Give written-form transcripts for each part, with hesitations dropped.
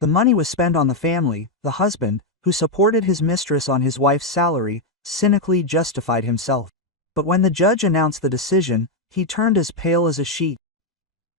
The money was spent on the family. The husband, who supported his mistress on his wife's salary, cynically justified himself. But when the judge announced the decision, he turned as pale as a sheet.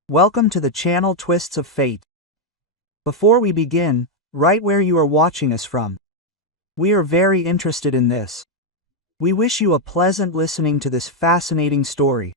Welcome to the channel Twists of Fate. Before we begin, write where you are watching us from. We are very interested in this. We wish you a pleasant listening to this fascinating story.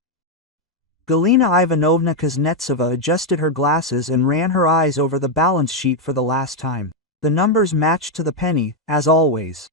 Galina Ivanovna Kuznetsova adjusted her glasses and ran her eyes over the balance sheet for the last time. The numbers matched to the penny, as always.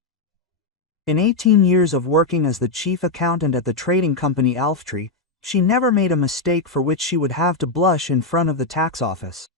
In 18 years of working as the chief accountant at the trading company Alftree, she never made a mistake for which she would have to blush in front of the tax office.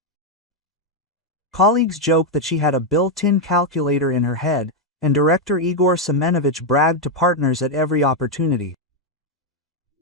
Colleagues joked that she had a built-in calculator in her head, and director Igor Semenovich bragged to partners at every opportunity.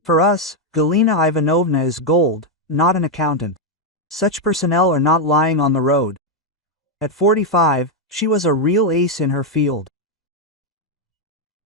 For us, Galina Ivanovna is gold, not an accountant. Such personnel are not lying on the road. At 45, she was a real ace in her field.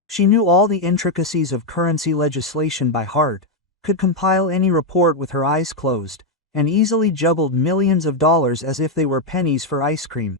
She knew all the intricacies of currency legislation by heart, could compile any report with her eyes closed, and easily juggled millions of dollars as if they were pennies for ice cream.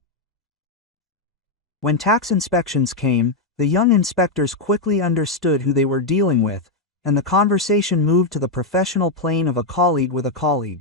When tax inspections came, the young inspectors quickly understood who they were dealing with, and the conversation moved to the professional plane of a colleague with a colleague.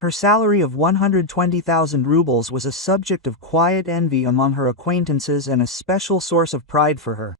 Her salary of 120,000 rubles was a subject of quiet envy among her acquaintances and a special source of pride for her.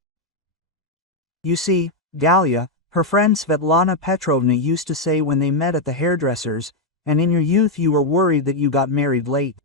You see, Galia, her friend Svetlana Petrovna used to say when they met at the hairdresser's, and in your youth you were worried that you got married late.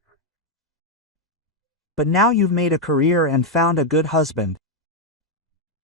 But now you've made a career and found a good husband.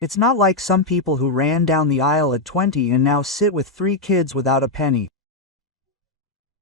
It's not like some people who ran down the aisle at 20 and now sit with 3 kids without a penny.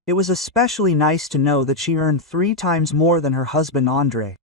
It was especially nice to know that she earned 3 times more than her husband Andrei.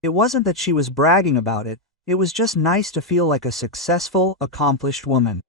It wasn't that she was bragging about it, it was just nice to feel like a successful, accomplished woman.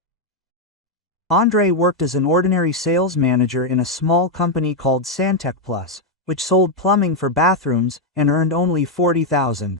Andrei worked as an ordinary sales manager in a small company called Santec Plus, which sold plumbing for bathrooms, and earned only 40,000.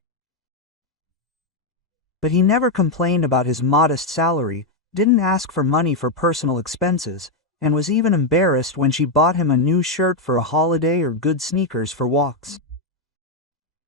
But he never complained about his modest salary, didn't ask for money for personal expenses, and was even embarrassed when she bought him a new shirt for a holiday or good sneakers for walks.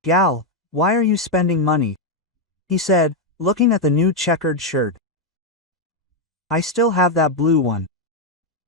"Gal, why are you spending money?" he said, looking at the new checkered shirt. "I still have that blue one."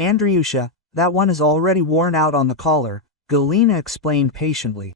"Andriusha, that one is already worn out on the collar," Galina explained patiently.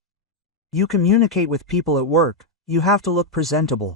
"You communicate with people at work, you have to look presentable."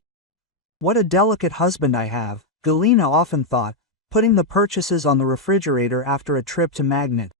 What a delicate husband I have, Galina often thought, putting the purchases on the refrigerator after a trip to Magnet.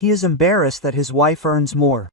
He is embarrassed that his wife earns more.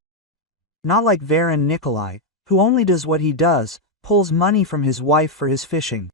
Not like Varin Nikolai, who only does what he does, pulls money from his wife for his fishing.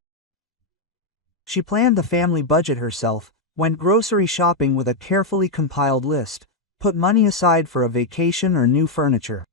She planned the family budget herself, went grocery shopping with a carefully compiled list, put money aside for a vacation or new furniture.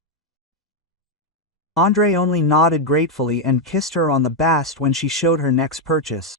Andrei only nodded gratefully and kissed her on the bast when she showed her next purchase.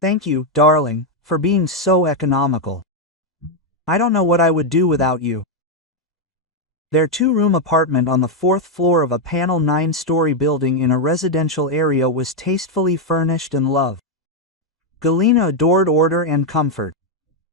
"Thank you, darling, for being so economical. I don't know what I would do without you." Their 2-room apartment on the 4th floor of a panel 9-story building in a residential area was tastefully furnished and loved. Galina adored order and comfort.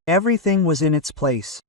Everything was in its place.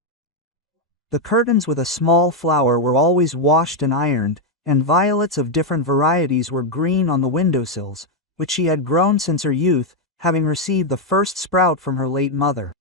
The curtains with a small flower were always washed and ironed, and violets of different varieties were green on the windowsills, which she had grown since her youth, having received the first sprout from her late mother.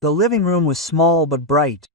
The living room was small but bright.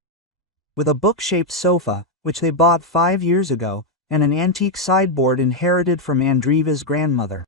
With a book-shaped sofa, which they bought 5 years ago, and an antique sideboard inherited from Andreeva's grandmother.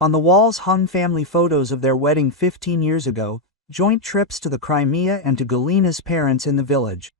On the walls hung family photos of their wedding 15 years ago, joint trips to the Crimea and to Galina's parents in the village.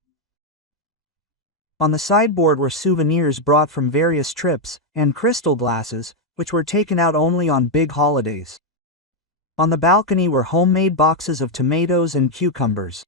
On the sideboard were souvenirs brought from various trips, and crystal glasses, which were taken out only on big holidays. On the balcony were homemade boxes of tomatoes and cucumbers.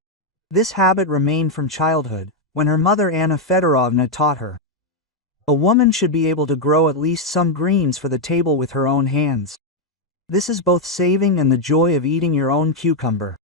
This habit remained from childhood, when her mother Anna Fedorovna taught her. A woman should be able to grow at least some greens for the table with her own hands. This is both saving and the joy of eating your own cucumber.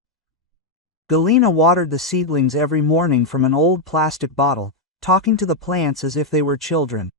Galina watered the seedlings every morning from an old plastic bottle, talking to the plants as if they were children.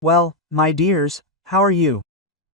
"Well, my dears, how are you?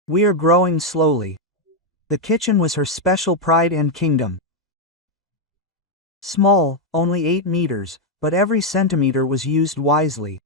We are growing slowly." The kitchen was her special pride and kingdom. Small, only 8 meters, but every centimeter was used wisely.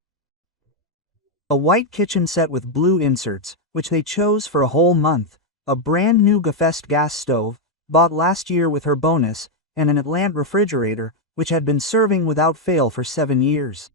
A white kitchen set with blue inserts, which they chose for a whole month, a brand new Gefest gas stove, bought last year with her bonus, and an Atlant refrigerator, which had been serving without fail for 7 years.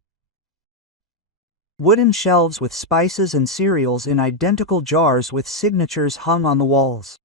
Wooden shelves with spices and cereals in identical jars with signatures hung on the walls.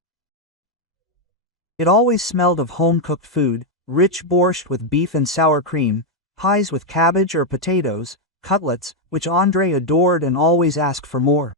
It always smelled of home-cooked food, rich borscht with beef and sour cream, pies with cabbage or potatoes, cutlets, which Andre adored and always asked for more.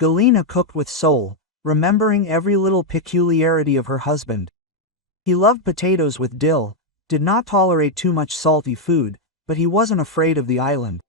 Galina cooked with soul, remembering every little peculiarity of her husband. He loved potatoes with dill, did not tolerate too much salty food, but he wasn't afraid of the island.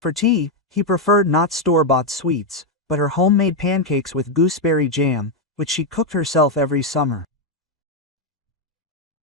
For tea, he preferred not store-bought sweets, but her homemade pancakes with gooseberry jam, which she cooked herself every summer.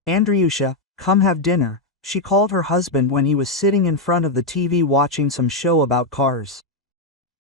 Andriusha, come have dinner, she called her husband when he was sitting in front of the TV watching some show about cars.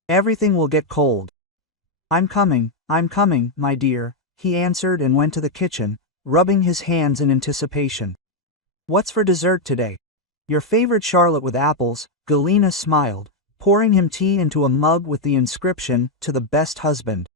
Everything will get cold. I'm coming, my dear, he answered and went to the kitchen, rubbing his hands in anticipation. What's for dessert today? Your favorite Charlotte with apples, Galina smiled, pouring him tea into a mug with the inscription, to the best husband.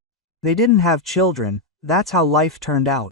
They didn't have children, that's how life turned out.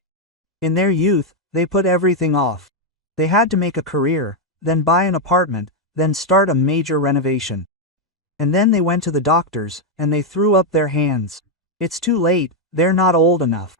In their youth, they put everything off. They had to make a career, then buy an apartment, then start a major renovation. And then they went to the doctors, and they threw up their hands. It's too late, they're not old enough.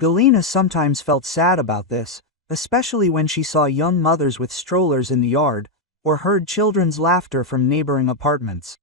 Galina sometimes felt sad about this, especially when she saw young mothers with strollers in the yard, or heard children's laughter from neighboring apartments.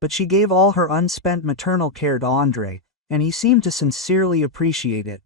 But she gave all her unspent maternal care to Andre, and he seemed to sincerely appreciate it.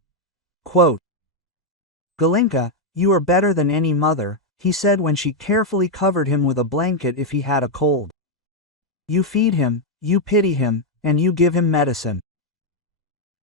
Quote, Galinka, you are better than any mother, he said when she carefully covered him with a blanket if he had a cold. You feed him, you pity him, and you give him medicine.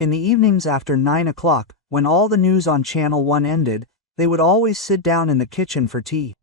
In the evenings after 9 o'clock, when all the news on Channel 1 ended, they would always sit down in the kitchen for tea.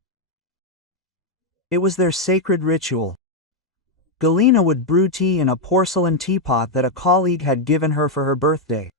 It was their sacred ritual. Galina would brew tea in a porcelain teapot that a colleague had given her for her birthday.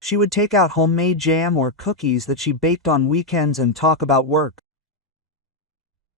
She would take out homemade jam or cookies that she baked on weekends and talk about work.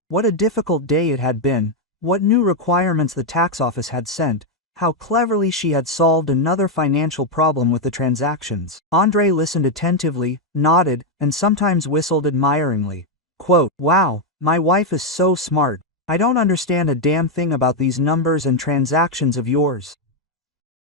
What a difficult day it had been, what new requirements the tax office had sent, how cleverly she had solved another financial problem with the transactions. Andre listened attentively, nodded, and sometimes whistled admiringly. Quote, wow, my wife is so smart. I don't understand a damn thing about these numbers and transactions of yours.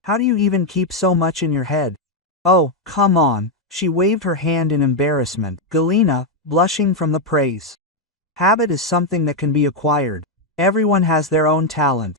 How do you even keep so much in your head? Oh, come on, she waved her hand in embarrassment. Galina, blushing from the praise. Habit is something that can be acquired. Everyone has their own talent.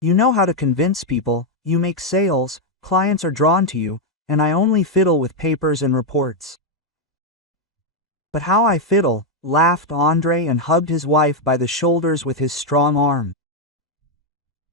You know how to convince people, you make sales, clients are drawn to you, and I only fiddle with papers and reports. But how I fiddle, laughed Andre and hugged his wife by the shoulders with his strong arm.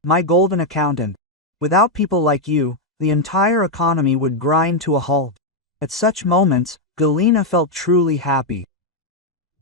My golden accountant. Without people like you, the entire economy would grind to a halt. At such moments, Galina felt truly happy.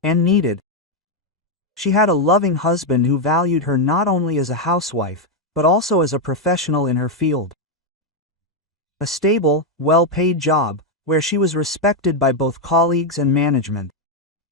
And needed. She had a loving husband who valued her not only as a housewife, but also as a professional in her field. A stable, well-paid job, where she was respected by both colleagues and management.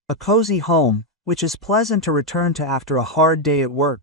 A cozy home, which is pleasant to return to after a hard day at work.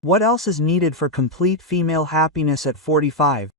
What else is needed for complete female happiness at 45?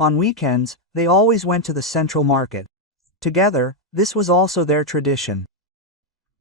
On weekends, they always went to the central market. Together, this was also their tradition.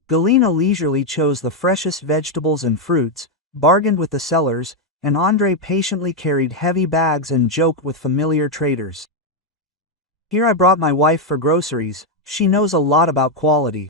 Galina leisurely chose the freshest vegetables and fruits, bargained with the sellers, and Andre patiently carried heavy bags and joked with familiar traders. Here I brought my wife for groceries, she knows a lot about quality.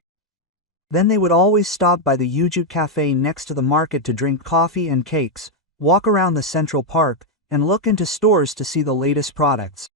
Then they would always stop by the Ujut Cafe next to the market to drink coffee and cakes, walk around the Central Park, and look into stores to see the latest products.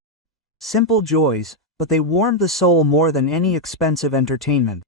Simple joys, but they warmed the soul more than any expensive entertainment.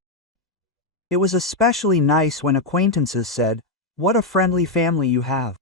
It was especially nice when acquaintances said, "What a friendly family you have.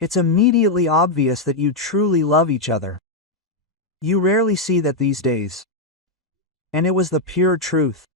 It's immediately obvious that you truly love each other." You rarely see that these days. And it was the pure truth.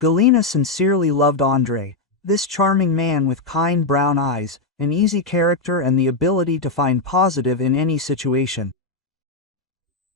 Galina sincerely loved Andre, this charming man with kind brown eyes, an easy character and the ability to find positive in any situation.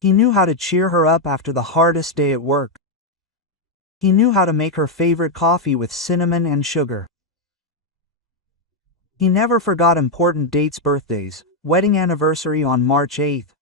He knew how to cheer her up after the hardest day at work. He knew how to make her favorite coffee with cinnamon and sugar. He never forgot important dates, birthdays, wedding anniversary on March 8th.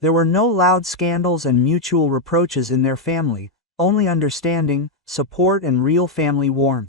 There were no loud scandals and mutual reproaches in their family, only understanding, support and real family warmth.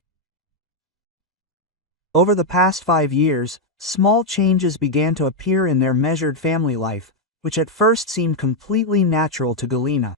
Over the past 5 years, small changes began to appear in their measured family life, which at first seemed completely natural to Galina.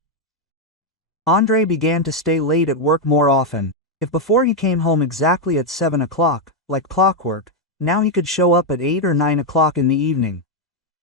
Andrei began to stay late at work more often. If before he came home exactly at 7 o'clock, like clockwork, now he could show up at 8 or 9 o'clock in the evening.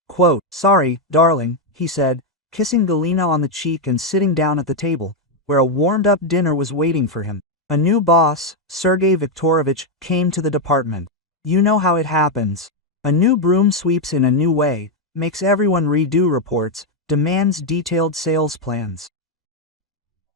Quote, "Sorry, darling," he said, kissing Galina on the cheek and sitting down at the table, where a warmed-up dinner was waiting for him. A new boss, Sergei Viktorovich, came to the department. You know how it happens. A new broom sweeps in a new way, makes everyone redo reports, demands detailed sales plans.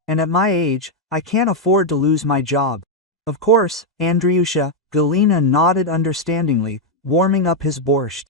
And at my age, I can't afford to lose my job. Of course, Andriusha, Galina nodded understandingly, warming up his borscht.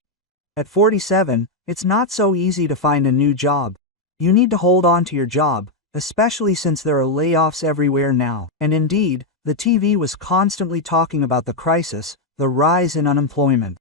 At 47, it's not so easy to find a new job. You need to hold on to your job, especially since there are layoffs everywhere now. And indeed, the TV was constantly talking about the crisis, the rise in unemployment.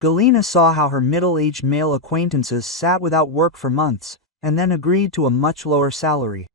Galina saw how her middle-aged male acquaintances sat without work for months, and then agreed to a much lower salary.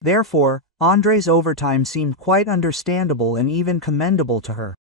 Therefore, Andrei's overtime seemed quite understandable and even commendable to her.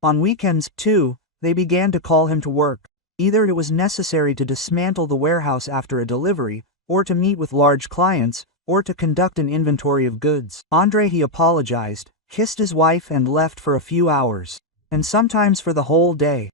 On weekends, too, they began to call him to work. Either it was necessary to dismantle the warehouse after a delivery, or to meet with large clients, or to conduct an inventory of goods. Andrei, he apologized, kissed his wife and left for a few hours. And sometimes for the whole day.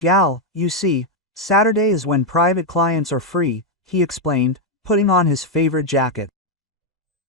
"Gal, you see, Saturday is when private clients are free," he explained, putting on his favorite jacket.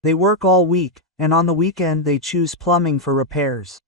"They work all week, and on the weekend they choose plumbing for repairs.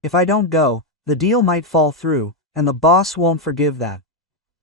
If I don't go, the deal might fall through, and the boss won't forgive that."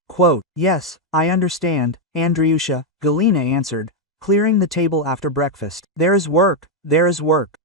Quote, "Yes, I understand, Andriusha," Galina answered, clearing the table after breakfast. "There is work, there is work.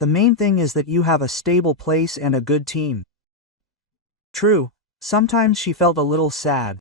The main thing is that you have a stable place and a good team." True, sometimes she felt a little sad.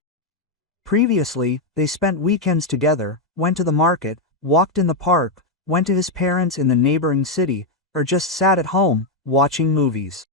Previously, they spent weekends together, went to the market, walked in the park, went to his parents in the neighboring city, or just sat at home, watching movies.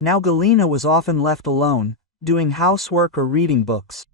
Now Galina was often left alone, doing housework or reading books.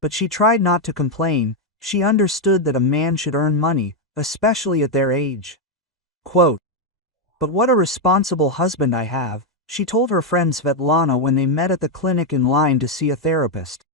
But she tried not to complain. She understood that a man should earn money, especially at their age. Quote, "But what a responsible husband I have," she told her friend Svetlana when they met at the clinic in line to see a therapist.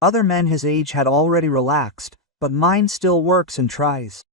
"Other men his age had already relaxed, but mine still works and tries.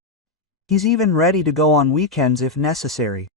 He's even ready to go on weekends if necessary."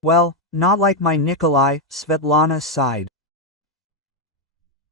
"Well, not like my Nikolai," Svetlana sighed.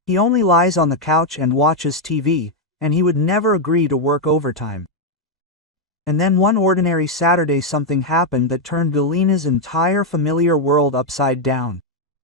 "He only lies on the couch and watches TV, and he would never agree to work overtime." And then one ordinary Saturday something happened that turned Galina's entire familiar world upside down.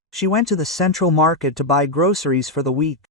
She went to the central market to buy groceries for the week.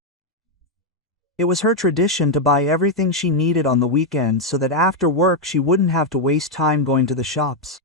It was her tradition to buy everything she needed on the weekends so that after work she wouldn't have to waste time going to the shops.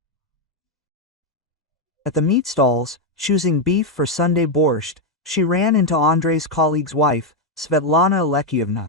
At the meat stalls, choosing beef for Sunday borscht, she ran into Andrei's colleague's wife, Svetlana Alekyevna.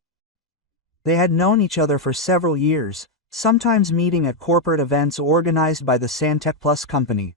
They had known each other for several years, sometimes meeting at corporate events organized by the Santec Plus company.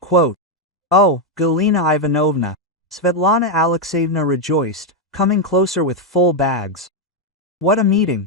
Quote, "Oh, Galina Ivanovna," Svetlana Alexeyevna rejoiced, coming closer with full bags. "What a meeting!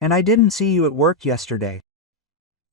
And I didn't see you at work yesterday.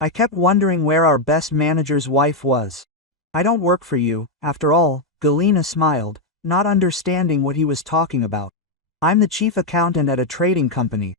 I kept wondering where our best manager's wife was. I don't work for you, after all," Galina smiled, not understanding what he was talking about. "I'm the chief accountant at a trading company."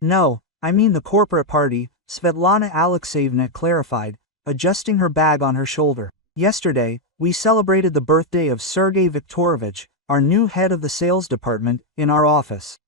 "No, I mean the corporate party," Svetlana Alexeyevna clarified, adjusting her bag on her shoulder. "Yesterday, we celebrated the birthday of Sergei Viktorovich, our new head of the sales department, in our office.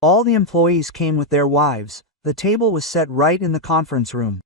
All the employees came with their wives. The table was set right in the conference room.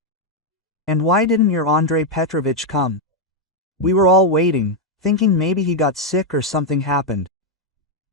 And why didn't your Andrei Petrovich come? We were all waiting, thinking maybe he got sick or something happened."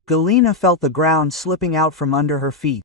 Galina felt the ground slipping out from under her feet.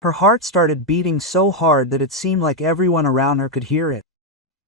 Her heart started beating so hard that it seemed like everyone around her could hear it.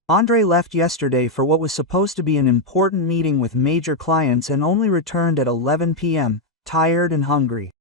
Andrei left yesterday for what was supposed to be an important meeting with major clients and only returned at 11 p.m., tired and hungry.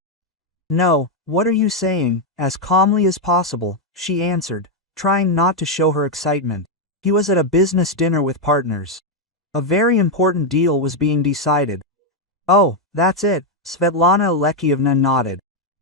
"No, "What are you saying?" As calmly as possible, she answered, trying not to show her excitement. He was at a business dinner with partners. A very important deal was being decided. "Oh, that's it," Svetlana Alexievna nodded.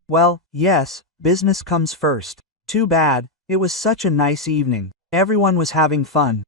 "Well, yes, business comes first. Too bad, it was such a nice evening. Everyone was having fun.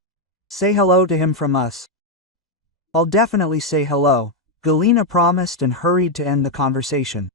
Say hello to him from us." "I'll definitely say hello," Galina promised and hurried to end the conversation.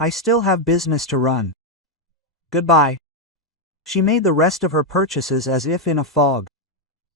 "I still have business to run. Goodbye." She made the rest of her purchases as if in a fog.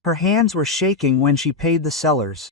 Her hands were shaking when she paid the sellers.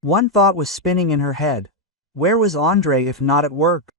One thought was spinning in her head. Where was Andrei if not at work?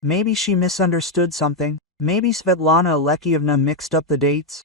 Maybe she misunderstood something. Maybe Svetlana Alexievna mixed up the dates.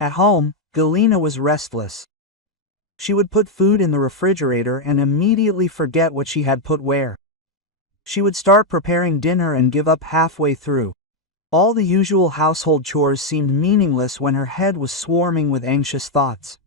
At home, Galina was restless. She would put food in the refrigerator and immediately forget what she had put where. She would start preparing dinner and give up halfway through. All the usual household chores seemed meaningless when her head was swarming with anxious thoughts.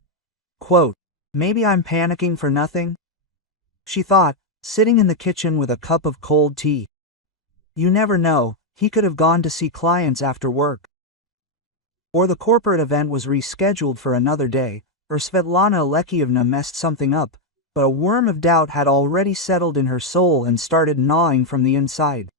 Quote, "Maybe I'm panicking for nothing?" she thought, sitting in the kitchen with a cup of cold tea. You never know, he could have gone to see clients after work. Or the corporate event was rescheduled for another day, or Svetlana Alexievna messed something up, but a worm of doubt had already settled in her soul and started gnawing from the inside.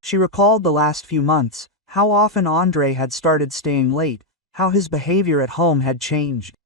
She recalled the last few months, how often Andrei had started staying late, how his behavior at home had changed.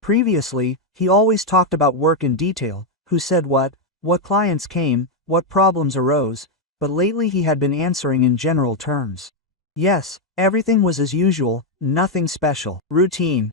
Previously, he always talked about work in detail, who said what clients came, what problems arose, but lately he had been answering in general terms. Yes, everything was as usual, nothing special, routine.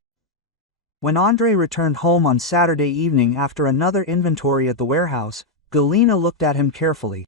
When Andrei returned home on Saturday evening after another inventory at the warehouse, Galina looked at him carefully.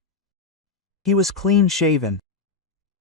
He was clean-shaven.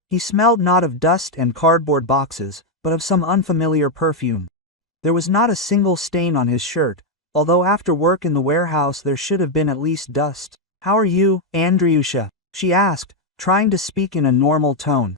He smelled not of dust and cardboard boxes, but of some unfamiliar perfume. There was not a single stain on his shirt, although after work in the warehouse there should have been at least dust. "How are you, Andriusha?" she asked, trying to speak in a normal tone.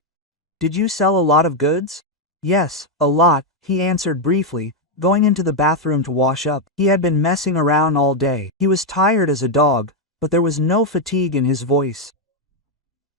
"Did you sell a lot of goods?" "Yes, a lot," he answered briefly, going into the bathroom to wash up. He had been messing around all day. He was tired as a dog, but there was no fatigue in his voice.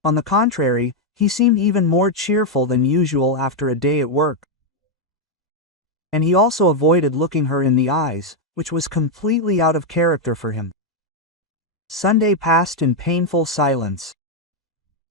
On the contrary, he seemed even more cheerful than usual after a day at work. And he also avoided looking her in the eyes, which was completely out of character for him. Sunday passed in painful silence.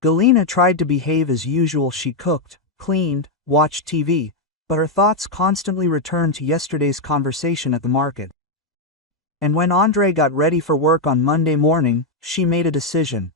Galina tried to behave as usual. She cooked, cleaned, watched TV, but her thoughts constantly returned to yesterday's conversation at the market. And when Andrei got ready for work on Monday morning, she made a decision.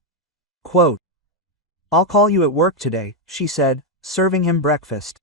Quote, "I'll call you at work today," she said, serving him breakfast.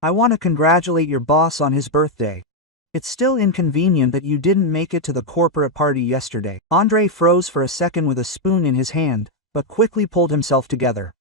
"I want to congratulate your boss on his birthday. It's still inconvenient that you didn't make it to the corporate party yesterday." Andrei froze for a second with a spoon in his hand, but quickly pulled himself together.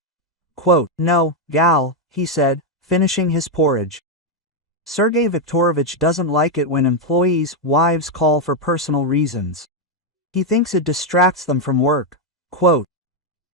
Quote, "No, Gal," he said, finishing his porridge. "Sergei Viktorovich doesn't like it when employees' wives call for personal reasons. He thinks it distracts them from work." Quote,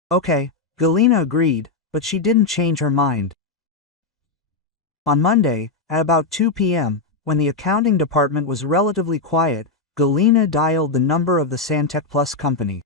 "Okay," Galina agreed, but she didn't change her mind. On Monday, at about 2 p.m., when the accounting department was relatively quiet, Galina dialed the number of the Santec Plus company.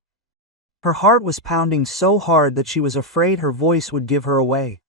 Her heart was pounding so hard that she was afraid her voice would give her away.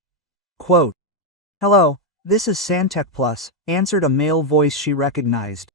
Quote, "Hello, this is Santec Plus," answered a male voice she recognized.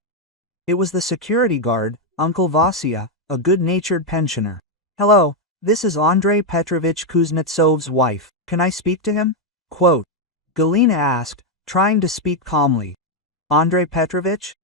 It was the security guard, Uncle Vasya, a good-natured pensioner. "Hello, this is Andrei Petrovich Kuznetsov's wife. Can I speak to him?" Quote, Galina asked, trying to speak calmly. "Andrei Petrovich?"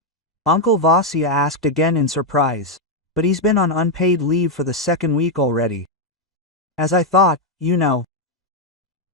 Uncle Vasya asked again in surprise. "But he's been on unpaid leave for the second week already." "As I thought, you know."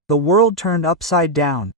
The world turned upside down.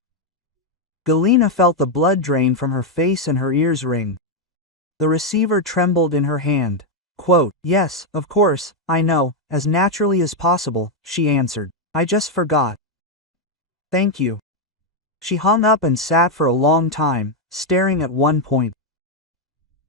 Galina felt the blood drain from her face and her ears ring. The receiver trembled in her hand. Quote, "Yes, of course, I know, as naturally as possible," she answered. "I just forgot. Thank you." She hung up and sat for a long time, staring at one point.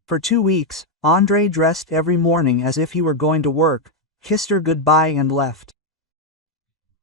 For 2 weeks, Andrei dressed every morning as if he were going to work, kissed her goodbye and left.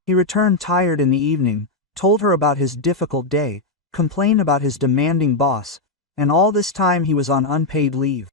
He returned tired in the evening, told her about his difficult day, complained about his demanding boss, and all this time he was on unpaid leave.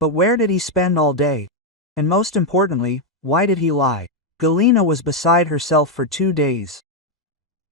But where did he spend all day? And most importantly, why did he lie? Galina was beside herself for 2 days.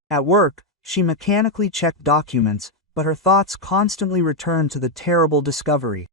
At work, she mechanically checked documents, but her thoughts constantly returned to the terrible discovery.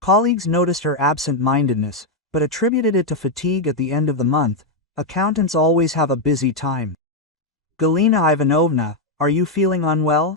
Colleagues noticed her absent-mindedness, but attributed it to fatigue at the end of the month. Accountants always have a busy time. "Galina Ivanovna, are you feeling unwell?"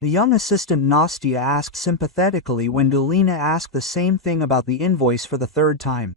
The young assistant Nastya asked sympathetically when Galina asked the same thing about the invoice for the 3rd time.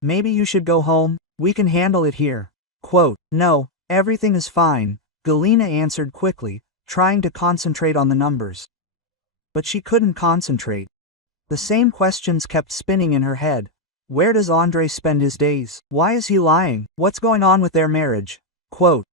"Maybe you should go home, we can handle it here." Quote, "No, everything is fine," Galina answered quickly, trying to concentrate on the numbers. But she couldn't concentrate. The same questions kept spinning in her head. Where does Andrei spend his days? Why is he lying? What's going on with their marriage? Quote,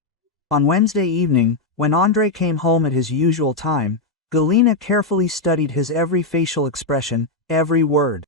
on Wednesday evening, when Andrei came home at his usual time, Galina carefully studied his every facial expression, every word.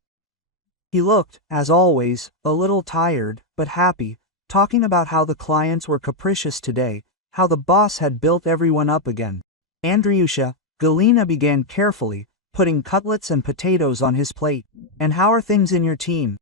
He looked, as always, a little tired, but happy, talking about how the clients were capricious today, how the boss had built everyone up again. "Andriusha," Galina began carefully, putting cutlets and potatoes on his plate. "And how are things in your team?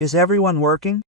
Is everyone working?"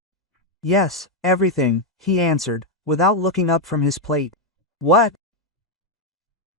"Yes, everything," he answered, without looking up from his plate. "What?"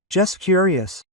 "Just curious.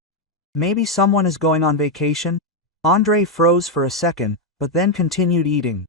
Maybe someone is going on vacation?" Andrei froze for a second, but then continued eating.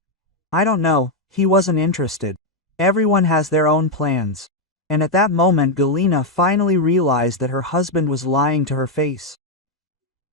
"I don't know," he wasn't interested. Everyone has their own plans. And at that moment Galina finally realized that her husband was lying to her face.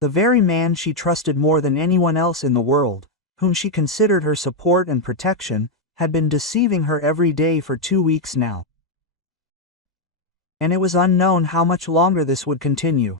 The very man she trusted more than anyone else in the world, whom she considered her support and protection, had been deceiving her every day for 2 weeks now. And it was unknown how much longer this would continue.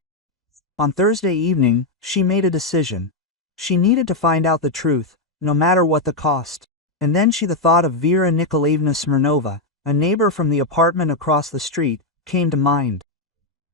On Thursday evening, she made a decision. She needed to find out the truth, no matter what the cost. And then the thought of Vera Nikolaevna Smirnova, a neighbor from the apartment across the street, came to mind.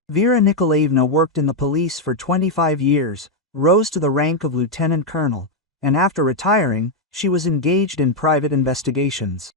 Vera Nikolaevna worked in the police for 25 years, rose to the rank of lieutenant colonel, and after retiring, she was engaged in private investigations.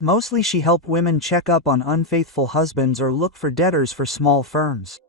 Mostly she helped women check up on unfaithful husbands or look for debtors for small firms.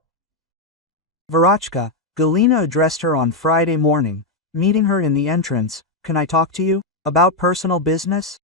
"Verochka," Galina addressed her on Friday morning, meeting her in the entrance. "Can I talk to you? About personal business?"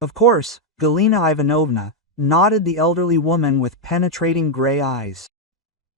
"Of course," Galina Ivanovna, nodded the elderly woman with penetrating gray eyes.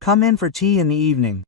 "Come in for tea in the evening."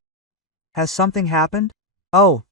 "Has something happened?" "Oh,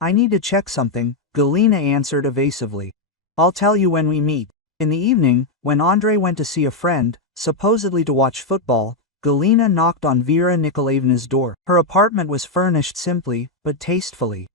I need to check something," Galina answered evasively. "I'll tell you when we meet." In the evening, when Andrei went to see a friend, supposedly to watch football, Galina knocked on Vera Nikolaevna's door. Her apartment was furnished simply, but tastefully.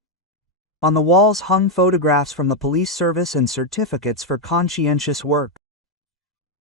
On the walls hung photographs from the police service and certificates for conscientious work.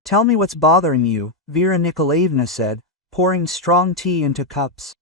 "Tell me what's bothering you," Vera Nikolaevna said, pouring strong tea into cups.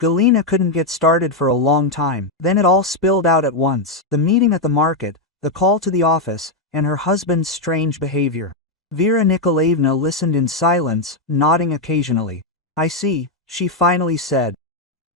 Galina couldn't get started for a long time, then it all spilled out at once. The meeting at the market, the call to the office, and her husband's strange behavior. Vera Nikolaevna listened in silence, nodding occasionally. "I see," she finally said.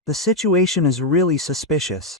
"The situation is really suspicious.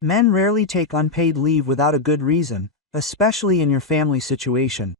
Men rarely take unpaid leave without a good reason, especially in your family situation.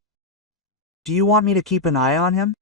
Do you want me to keep an eye on him?"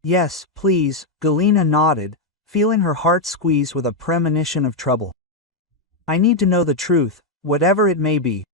"Yes, please," Galina nodded, feeling her heart squeeze with a premonition of trouble. "I need to know the truth, whatever it may be."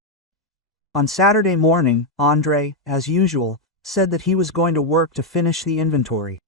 On Saturday morning, Andrei, as usual, said that he was going to work to finish the inventory.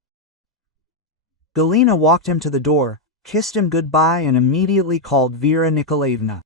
Galina walked him to the door, kissed him goodbye and immediately called Vera Nikolaevna.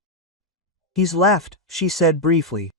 "He's left," she said briefly.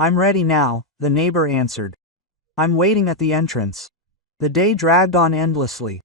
"I'm ready now," the neighbor answered. "I'm waiting at the entrance." The day dragged on endlessly.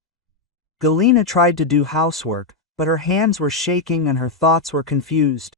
Galina tried to do housework, but her hands were shaking and her thoughts were confused.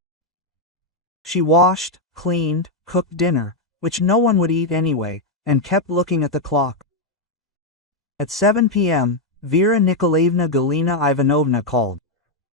She washed, cleaned, cooked dinner, which no one would eat anyway, and kept looking at the clock. At 7 p.m., Vera Nikolaevna Galina Ivanovna called.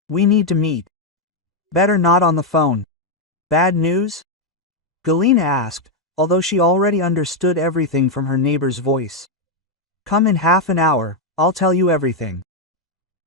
"We need to meet." "Better not on the phone." "Bad news?" Galina asked, although she already understood everything from her neighbor's voice. "Come in half an hour, I'll tell you everything."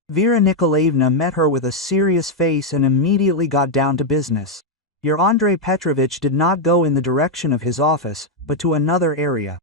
Vera Nikolaevna met her with a serious face and immediately got down to business. Your Andrei Petrovich did not go in the direction of his office, but to another area.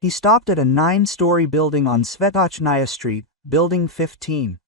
He stopped at a 9-story building on Svetochnaya Street, Building 15.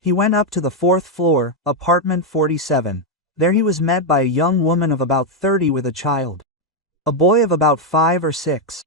He went up to the 4th floor, apartment 47. There he was met by a young woman of about 30 with a child. A boy of about 5 or 6.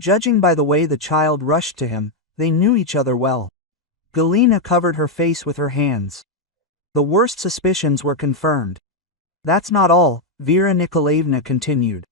Judging by the way the child rushed to him, they knew each other well. Galina covered her face with her hands. The worst suspicions were confirmed. That's not all, Vera Nikolaevna continued.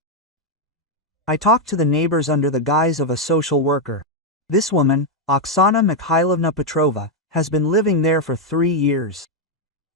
I talked to the neighbors under the guise of a social worker. This woman, Oksana Mikhailovna Petrova, has been living there for 3 years.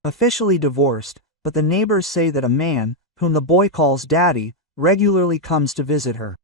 Officially divorced, but the neighbors say that a man, whom the boy calls daddy, regularly comes to visit her.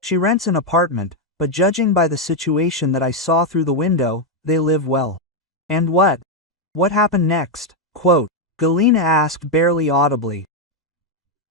She rents an apartment, but judging by the situation that I saw through the window, they live well. And what? What happened next? Quote, Galina asked barely audibly.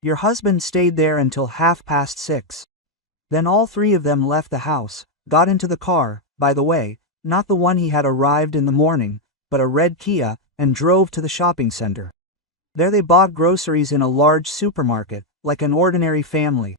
Your husband stayed there until 6:30. Then all 3 of them left the house, got into the car, by the way, not the one he had arrived in the morning, but a red Kia, and drove to the shopping center. There they bought groceries in a large supermarket, like an ordinary family.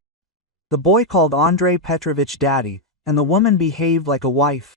The boy called Andrei Petrovich daddy, and the woman behaved like a wife.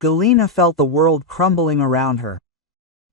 Galina felt the world crumbling around her.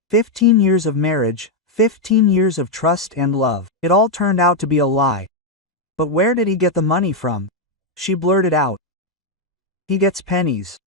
15 years of marriage, 15 years of trust and love. It all turned out to be a lie. But where did he get the money from? She blurted out. He gets pennies.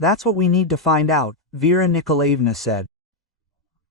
That's what we need to find out, Vera Nikolaevna said.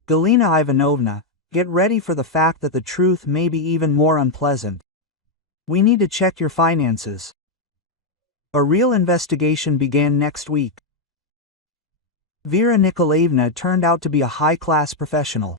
Galina Ivanovna, get ready for the fact that the truth may be even more unpleasant. We need to check your finances. A real investigation began next week. Vera Nikolaevna turned out to be a high-class professional.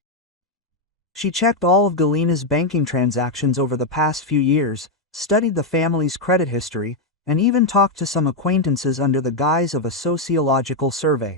She checked all of Galina's banking transactions over the past few years, studied the family's credit history, and even talked to some acquaintances under the guise of a sociological survey.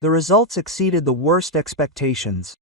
The results exceeded the worst expectations.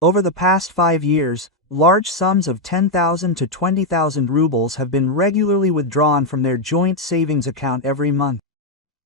Over the past 5 years, large sums of 10,000 to 20,000 rubles have been regularly withdrawn from their joint savings account every month.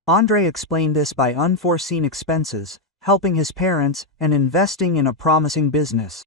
Andrei explained this by unforeseen expenses, helping his parents, and investing in a promising business.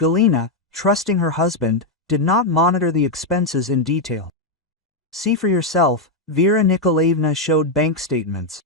Galina, trusting her husband, did not monitor the expenses in detail. See for yourself, Vera Nikolaevna showed bank statements.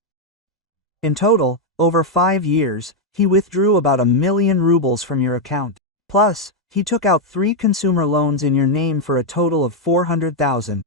In total, over 5 years, he withdrew about 1 million rubles from your account. Plus, he took out 3 consumer loans in your name for a total of 400,000.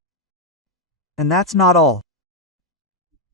And that's not all.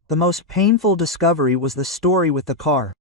The most painful discovery was the story with the car.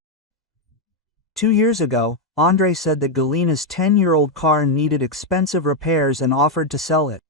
2 years ago, Andrei said that Galina's 10-year-old car needed expensive repairs and offered to sell it.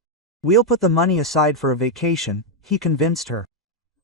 We'll put the money aside for a vacation, he convinced her.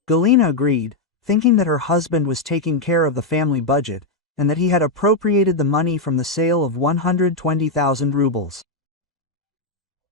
Galina agreed, thinking that her husband was taking care of the family budget, and that he had appropriated the money from the sale of 120,000 rubles.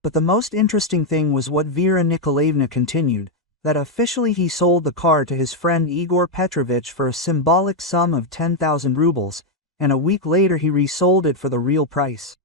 But the most interesting thing was what Vera Nikolaevna continued, that officially he sold the car to his friend Igor Petrovich for a symbolic sum of 10,000 rubles, and a week later he resold it for the real price.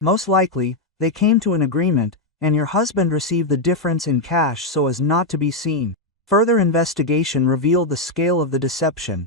Most likely, they came to an agreement, and your husband received the difference in cash so as not to be seen. Further investigation revealed the scale of the deception.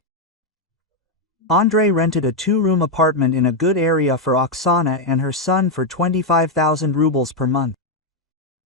Andrei rented a 2-room apartment in a good area for Oksana and her son for 25,000 rubles per month.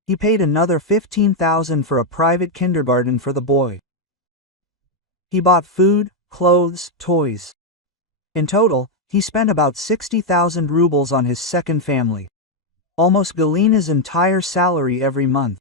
He paid another 15,000 for a private kindergarten for the boy. He bought food, clothes, toys. In total, he spent about 60,000 rubles on his second family. Almost Galina's entire salary every month.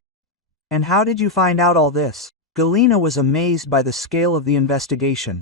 And how did you find out all this? Galina was amazed by the scale of the investigation.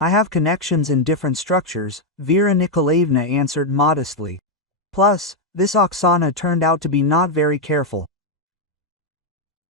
I have connections in different structures, Vera Nikolaevna answered modestly. Plus, this Oksana turned out to be not very careful.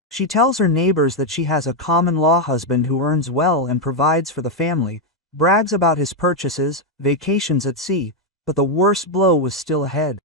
She tells her neighbors that she has a common-law husband who earns well and provides for the family, brags about his purchases, vacations at sea, but the worst blow was still ahead.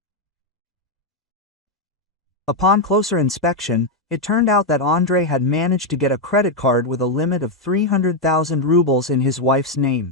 Upon closer inspection, it turned out that Andrei had managed to get a credit card with a limit of 300,000 rubles in his wife's name.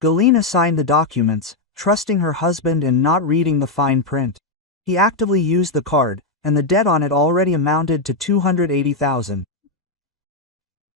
Galina signed the documents, trusting her husband and not reading the fine print. He actively used the card, and the debt on it already amounted to 280,000.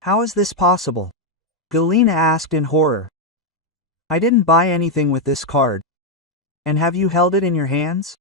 How is this possible? Galina asked in horror. I didn't buy anything with this card. And have you held it in your hands?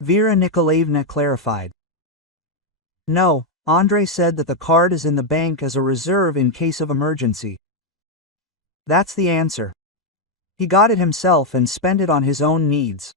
Vera Nikolaevna clarified. No, Andrei said that the card is in the bank as a reserve in case of emergency. That's the answer. He got it himself and spent it on his own needs.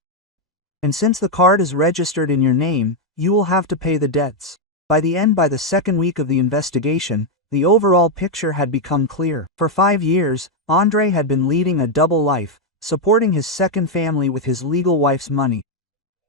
And since the card is registered in your name, you will have to pay the debts. By the second week of the investigation, the overall picture had become clear. For 5 years, Andrei had been leading a double life, supporting his second family with his legal wife's money.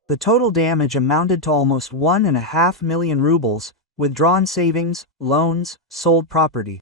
The total damage amounted to almost 1.5 million rubles, withdrawn savings, loans, sold property.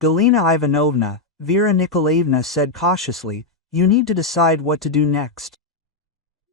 Galina Ivanovna, Vera Nikolaevna said cautiously, "You need to decide what to do next.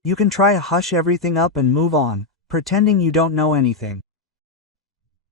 You can try to hush everything up and move on, pretending you don't know anything.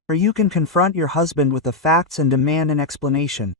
Or you can confront your husband with the facts and demand an explanation."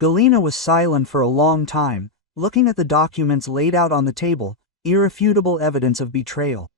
Galina was silent for a long time, looking at the documents laid out on the table, irrefutable evidence of betrayal.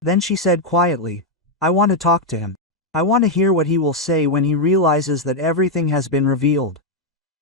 Then she said quietly, "I want to talk to him. I want to hear what he will say when he realizes that everything has been revealed."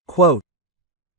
Quote,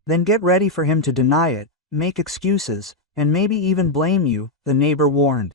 "Then get ready for him to deny it, make excuses, and maybe even blame you," the neighbor warned.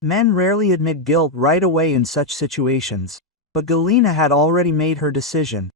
Men rarely admit guilt right away in such situations, but Galina had already made her decision.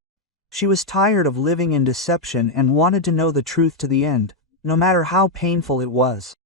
She was tired of living in deception and wanted to know the truth to the end, no matter how painful it was.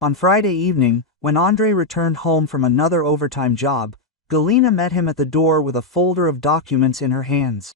On Friday evening, when Andrei returned home from another overtime job, Galina met him at the door with a folder of documents in her hands.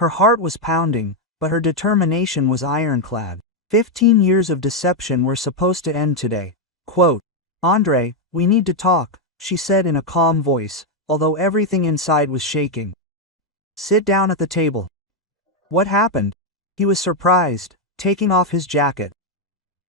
Her heart was pounding, but her determination was ironclad. 15 years of deception were supposed to end today. Quote, "Andrei, we need to talk," she said in a calm voice, although everything inside was shaking. "Sit down at the table." "What happened?" He was surprised, taking off his jacket.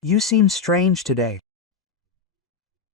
"You seem strange today."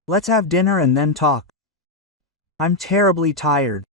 "Let's have dinner and then talk." "I'm terribly tired."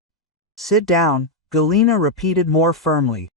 "Sit down," Galina repeated more firmly.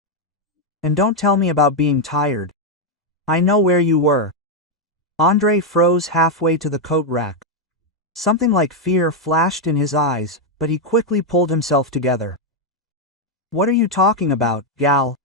"And don't tell me about being tired. I know where you were." Andrei froze halfway to the coat rack. Something like fear flashed in his eyes, but he quickly pulled himself together. "What are you talking about, Gal?"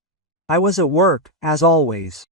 "I was at work, as always."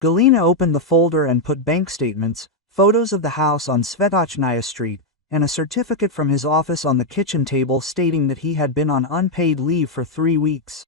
Galina opened the folder and put bank statements, photos of the house on Svetochная Street, and a certificate from his office on the kitchen table stating that he had been on unpaid leave for 3 weeks.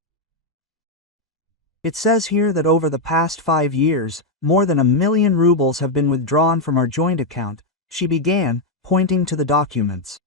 "It says here that over the past 5 years, more than 1 million rubles have been withdrawn from our joint account," she began, pointing to the documents.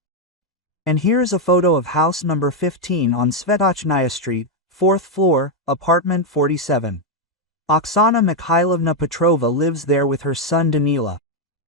"And here is a photo of house number 15 on Svetochная Street, 4th floor, apartment 47. Oksana Mikhailovna Petrova lives there with her son Danila.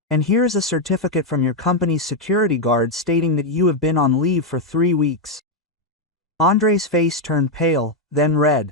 And here is a certificate from your company's security guard stating that you have been on leave for 3 weeks. Andrei's face turned pale, then red.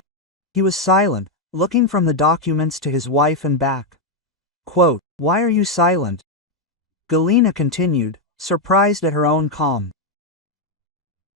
He was silent, looking from the documents to his wife and back. Quote, "Why are you silent?" Galina continued, surprised at her own calm.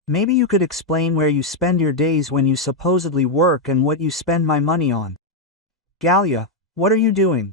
"Maybe you could explain where you spend your days when you supposedly work and what you spend my money on." "Galia, what are you doing?"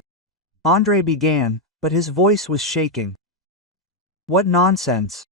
Andrei began, but his voice was shaking. "What nonsense.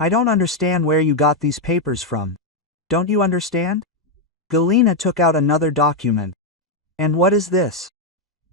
I don't understand where you got these papers from. Don't you understand?" Galina took out another document. "And what is this?"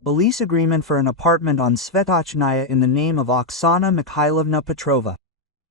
"A lease agreement for an apartment on Svetochная in the name of Oksana Mikhailovna Petrova.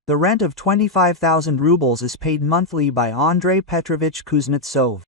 The rent of 25,000 rubles is paid monthly by Andrei Petrovich Kuznetsov.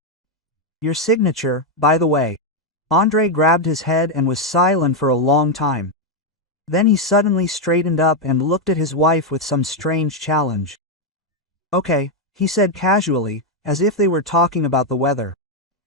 Your signature, by the way." Andrei grabbed his head and was silent for a long time. Then he suddenly straightened up and looked at his wife with some strange challenge. "Okay," he said casually, as if they were talking about the weather.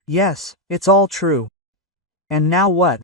"Yes, it's all true. And now what?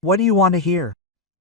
What do you want to hear?"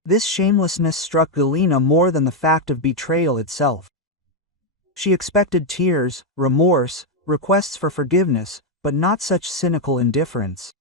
This shamelessness struck Galina more than the fact of betrayal itself. She expected tears, remorse, requests for forgiveness, but not such cynical indifference.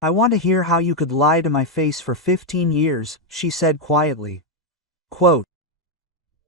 "I want to hear how you could lie to my face for 15 years, she said quietly. Quote,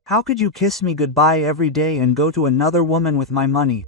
"How could you kiss me goodbye every day and go to another woman with my money?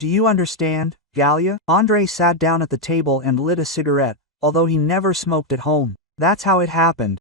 Do you understand, Galia?" Andrei sat down at the table and lit a cigarette, although he never smoked at home. "That's how it happened.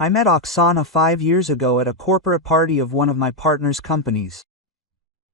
I met Oksana 5 years ago at a corporate party of one of my partner's companies.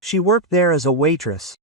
She worked there as a waitress.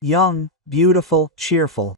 Young, beautiful, cheerful.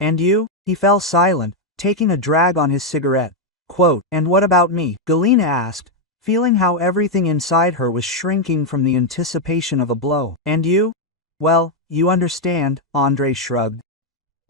And you?" He fell silent, taking a drag on his cigarette. Quote, "And what about me?" Galina asked, feeling how everything inside her was shrinking from the anticipation of a blow. "And you?" "Well, you understand," Andrei shrugged.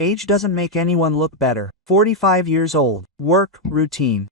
Age doesn't make anyone look better. 45 years old. Work, routine.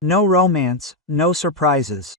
No romance, no surprises.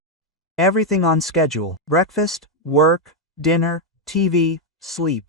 Everything on schedule. Breakfast, work, dinner, TV, sleep.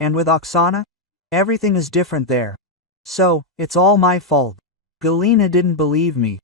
And with Oksana? Everything is different there. So, it's all my fault. Galina didn't believe me.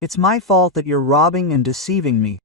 It's my fault that you're robbing and deceiving me.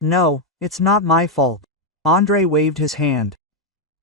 No, it's not my fault. Andrei waved his hand.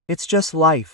It's just life.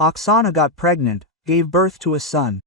Oksana got pregnant, gave birth to a son.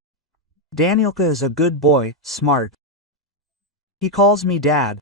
Danielka is a good boy, smart. He calls me dad.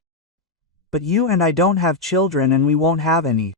But you and I don't have children and we won't have any.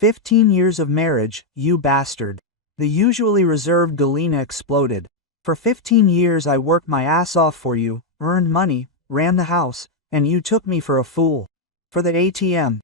15 years of marriage, you bastard. The usually reserved Galina exploded. For 15 years I worked my ass off for you, earned money, ran the house, and you took me for a fool. For the ATM.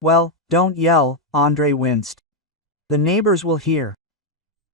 Well, don't yell, Andrei winced. The neighbors will hear.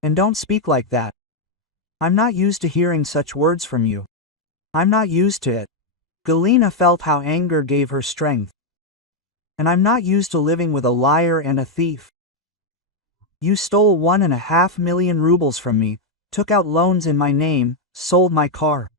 And don't speak like that. I'm not used to hearing such words from you. I'm not used to it. Galina felt how anger gave her strength. And I'm not used to living with a liar and a thief. You stole 1.5 million rubles from me, took out loans in my name, sold my car.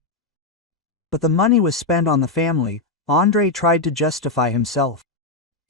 But the money was spent on the family, Andrei tried to justify himself.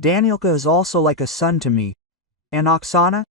Danielka is also like a son to me. And Oksana?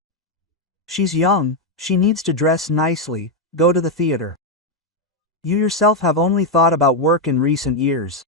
She's young, she needs to dress nicely, go to the theater. You yourself have only thought about work in recent years.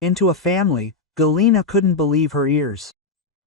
Into a family, Galina couldn't believe her ears.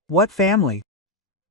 What family?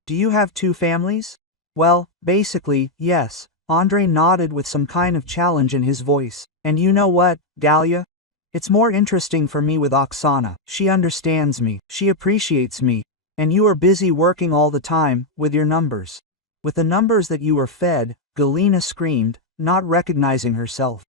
Do you have 2 families? Well, basically, yes, Andrei nodded with some kind of challenge in his voice. And you know what, Galia? It's more interesting for me with Oksana. She understands me, she appreciates me, and you are busy working all the time, with your numbers. With the numbers that you were fed, Galina screamed, not recognizing herself.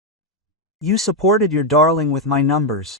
You supported your darling with my numbers.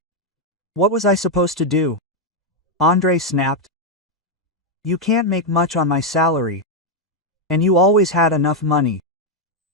What was I supposed to do? Andrei snapped. You can't make much on my salary. And you always had enough money.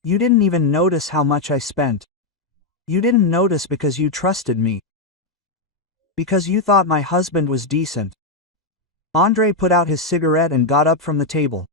You didn't even notice how much I spent. You didn't notice because you trusted me. Because you thought my husband was decent. Andrei put out his cigarette and got up from the table.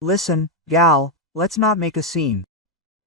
Listen, Gal, let's not make a scene.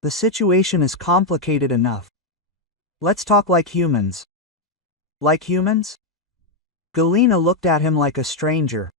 The situation is complicated enough. Let's talk like humans. Like humans? Galina looked at him like a stranger.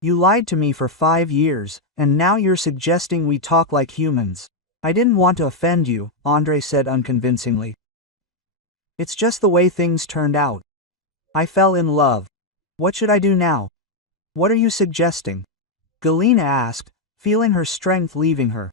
You lied to me for 5 years, and now you're suggesting we talk like humans. I didn't want to offend you, Andrei said unconvincingly. It's just the way things turned out. I fell in love. What should I do now? What are you suggesting? Galina asked, feeling her strength leaving her.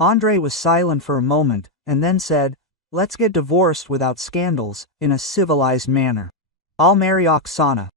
Andrei was silent for a moment, and then said, let's get divorced without scandals, in a civilized manner. I'll marry Oksana.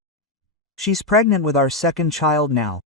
She's pregnant with our 2nd child now.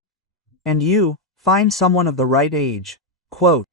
And you, find someone of the right age. Quote.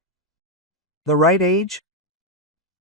The right age?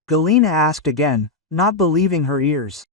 Galina asked again, not believing her ears.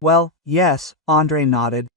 Well, yes, Andrei nodded.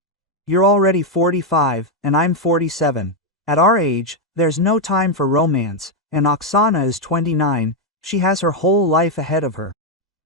You're already 45, and I'm 47. At our age, there's no time for romance, and Oksana is 29, she has her whole life ahead of her.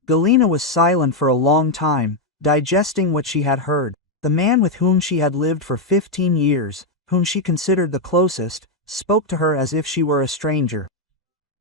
Galina was silent for a long time, digesting what she had heard. The man with whom she had lived for 15 years, whom she considered the closest, spoke to her as if she were a stranger.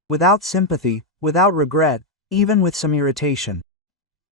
Without sympathy, without regret, even with some irritation.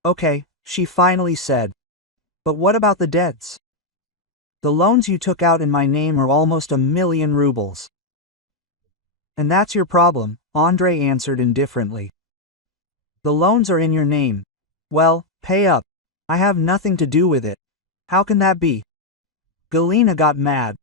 Okay, she finally said. But what about the debts? The loans you took out in my name are almost 1 million rubles. And that's your problem, Andrei answered indifferently. The loans are in your name. Well, pay up. I have nothing to do with it. How can that be? Galina got mad.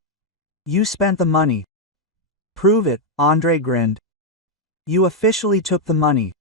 You spent the money. Prove it, Andrei grinned. You officially took the money.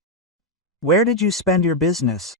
Where did you spend your business?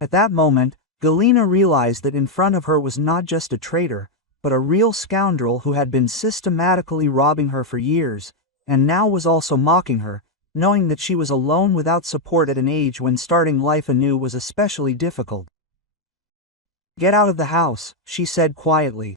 At that moment, Galina realized that in front of her was not just a traitor, but a real scoundrel who had been systematically robbing her for years, and now was also mocking her, knowing that she was alone without support at an age when starting life anew was especially difficult. Get out of the house, she said quietly.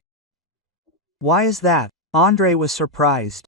Why is that? Andrei was surprised.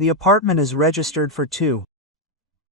The apartment is registered for 2.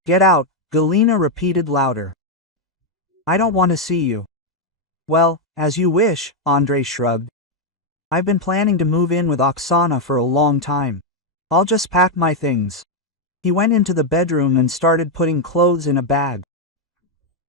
Get out, Galina repeated louder. I don't want to see you. Well, as you wish, Andrei shrugged. I've been planning to move in with Oksana for a long time. I'll just pack my things. He went into the bedroom and started putting clothes in a bag.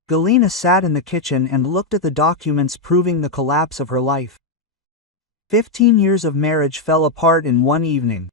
Galina sat in the kitchen and looked at the documents proving the collapse of her life. 15 years of marriage fell apart in one evening.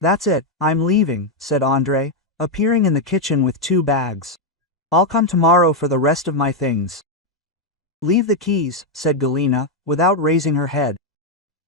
That's it, I'm leaving, said Andre, appearing in the kitchen with 2 bags. I'll come tomorrow for the rest of my things. Leave the keys, said Galina, without raising her head.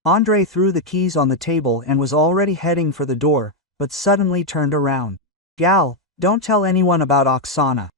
Andre threw the keys on the table and was already heading for the door, but suddenly turned around. Gal, don't tell anyone about Oksana.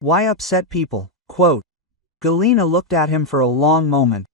Why upset people? Quote. Galina looked at him for a long moment.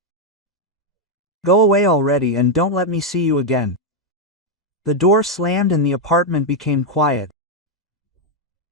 Go away already and don't let me see you again. The door slammed and the apartment became quiet.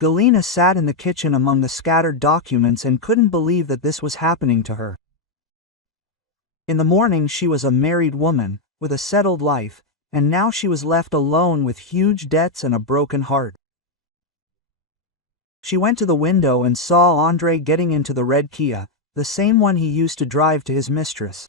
Galina sat in the kitchen among the scattered documents and couldn't believe that this was happening to her. In the morning she was a married woman, with a settled life, and now she was left alone with huge debts and a broken heart. She went to the window and saw Andre getting into the red Kia, the same one he used to drive to his mistress.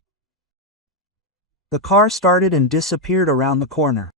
The car started and disappeared around the corner.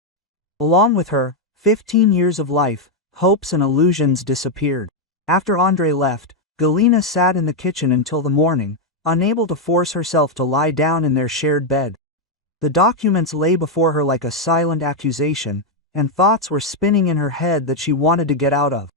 Along with her, 15 years of life, hopes and illusions disappeared. After Andre left, Galina sat in the kitchen until the morning, unable to force herself to lie down in their shared bed. The documents lay before her like a silent accusation, and thoughts were spinning in her head that she wanted to get out of.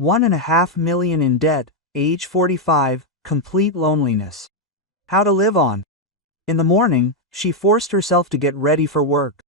$1.5 million in debt, age 45, complete loneliness. How to live on. In the morning, she forced herself to get ready for work.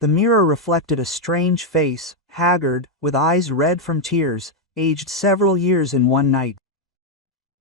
The mirror reflected a strange face, haggard, with eyes red from tears, aged several years in one night.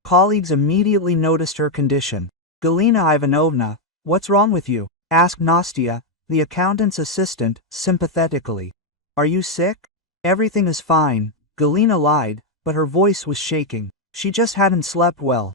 Colleagues immediately noticed her condition. Galina Ivanovna, what's wrong with you? Asked Nastia, the accountant's assistant, sympathetically. Are you sick? Everything is fine, Galina lied, but her voice was shaking. She just hadn't slept well.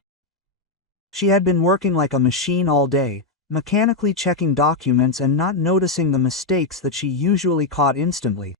She had been working like a machine all day, mechanically checking documents and not noticing the mistakes that she usually caught instantly.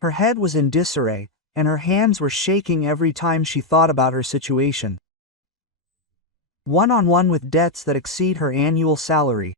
Her head was in disarray, and her hands were shaking every time she thought about her situation. One-on-one with debts that exceed her annual salary.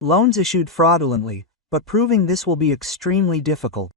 Loans issued fraudulently, but proving this will be extremely difficult.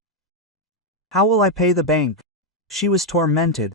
How will I pay the bank? She was tormented.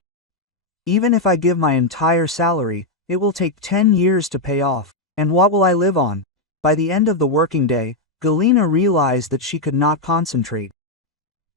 Even if I give my entire salary, it will take 10 years to pay off. And what will I live on? By the end of the working day, Galina realized that she could not concentrate.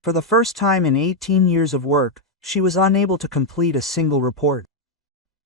For the first time in 18 years of work, she was unable to complete a single report.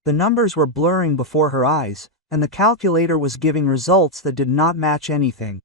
The numbers were blurring before her eyes, and the calculator was giving results that did not match anything.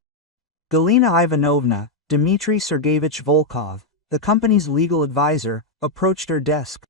Galina Ivanovna, Dmitry Sergeyevich Volkov, the company's legal advisor, approached her desk.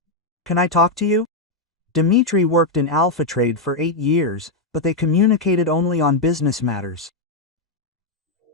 Can I talk to you? Dmitry worked in Alpha Trade for 8 years, but they communicated only on business matters.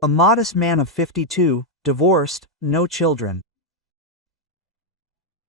A modest man of 52, divorced, no children.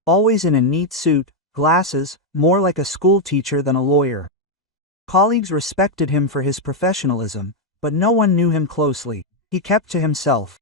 Always in a neat suit, glasses, more like a school teacher than a lawyer. Colleagues respected him for his professionalism, but no one knew him closely. He kept to himself.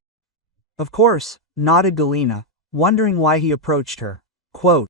Of course, nodded Galina, wondering why he approached her. Quote,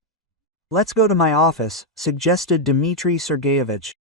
Let's go to my office, suggested Dmitry Sergeyevich.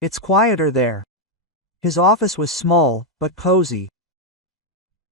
It's quieter there. His office was small, but cozy.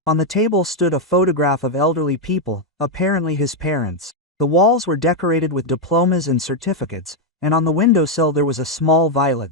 On the table stood a photograph of elderly people, apparently his parents. The walls were decorated with diplomas and certificates, and on the windowsill there was a small violet.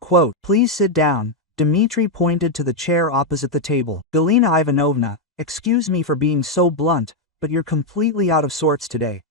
Quote, Please sit down, Dmitry pointed to the chair opposite the table. Galina Ivanovna, excuse me for being so blunt, but you're completely out of sorts today.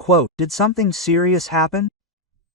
Quote, Did something serious happen?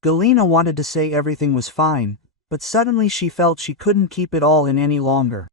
Galina wanted to say everything was fine, but suddenly she felt she couldn't keep it all in any longer.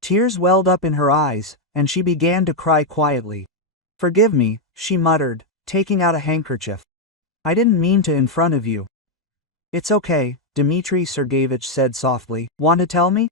Tears welled up in her eyes, and she began to cry quietly. Forgive me, she muttered, taking out a handkerchief. I didn't mean to in front of you. It's okay, Dmitry Sergeyevich said softly. Want to tell me?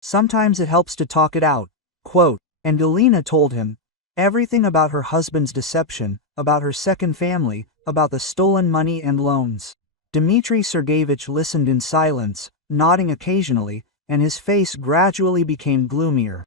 Sometimes it helps to talk it out. Quote, and Galina told him everything about her husband's deception, about her second family, about the stolen money and loans. Dmitry Sergeyevich listened in silence, nodding occasionally, and his face gradually became gloomier.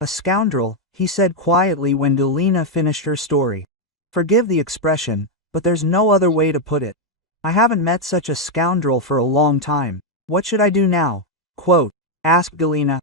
A scoundrel, he said quietly when Galina finished her story. Forgive the expression, but there's no other way to put it. I haven't met such a scoundrel for a long time. What should I do now? Quote, asked Galina.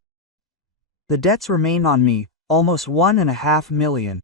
The debts remain on me, almost 1.5 million.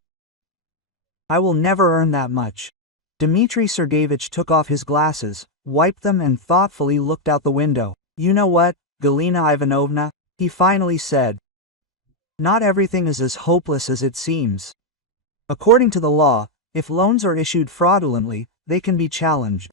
I will never earn that much. Dmitry Sergeyevich took off his glasses, wiped them and thoughtfully looked out the window. You know what, Galina Ivanovna, he finally said. Not everything is as hopeless as it seems. According to the law, if loans are issued fraudulently, they can be challenged.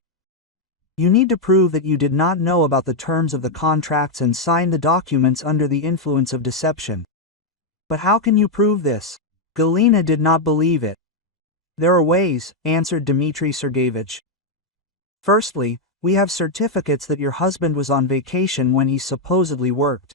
You need to prove that you did not know about the terms of the contracts and sign the documents under the influence of deception. But how can you prove this? Galina did not believe it. There are ways, answered Dmitry Sergeyevich. Firstly, we have certificates that your husband was on vacation when he supposedly worked.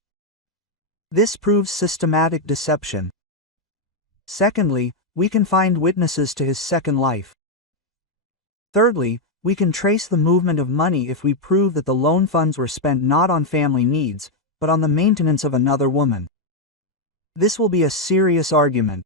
This proves systematic deception. Secondly, we can find witnesses to his second life. Thirdly, we can trace the movement of money if we prove that the loan funds were spent not on family needs, but on the maintenance of another woman. This will be a serious argument.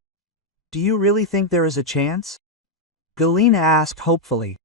Do you really think there is a chance? Galina asked hopefully.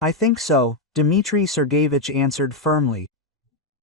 I think so, Dmitry Sergeyevich answered firmly.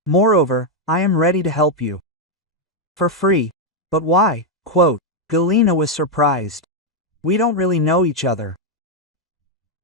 Moreover, I am ready to help you. For free. But why? Quote. Galina was surprised. We don't really know each other.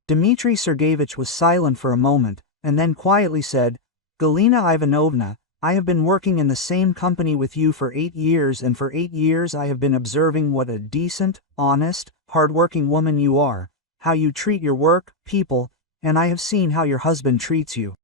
Dmitry Sergeyevich was silent for a moment, and then quietly said, Galina Ivanovna, I have been working in the same company with you for 8 years, and for 8 years I have been observing what a decent, honest, hard-working woman you are, how you treat your work, people, and I have seen how your husband treats you.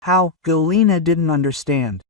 How? Galina didn't understand.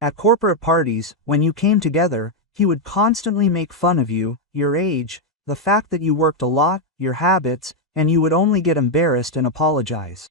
At corporate parties, when you came together, he would constantly make fun of you, your age, the fact that you worked a lot, your habits, and you would only get embarrassed and apologize.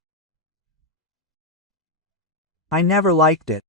I never liked it.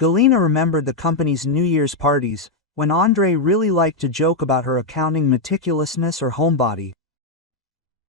Galina remembered the company's New Year's parties, when Andrei really liked to joke about her accounting meticulousness or homebody.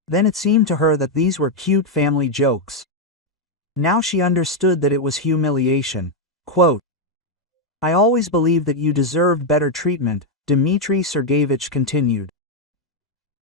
Then it seemed to her that these were cute family jokes. Now she understood that it was humiliation. Quote, I always believed that you deserved better treatment, Dmitry Sergeyevich continued.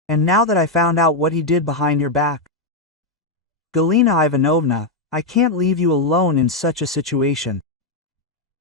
And now that I found out what he did behind your back. Galina Ivanovna, I can't leave you alone in such a situation.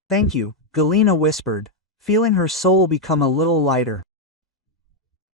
Thank you, Galina whispered, feeling her soul become a little lighter.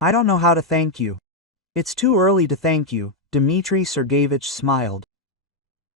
I don't know how to thank you. It's too early to thank you, Dmitry Sergeyevich smiled.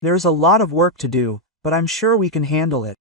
There's a lot of work to do, but I'm sure we can handle it.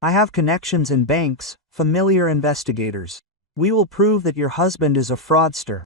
I have connections in banks, familiar investigators. We will prove that your husband is a fraudster.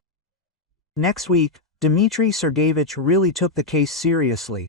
Next week, Dmitry Sergeyevich really took the case seriously.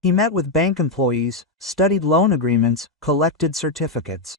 He met with bank employees, studied loan agreements, collected certificates.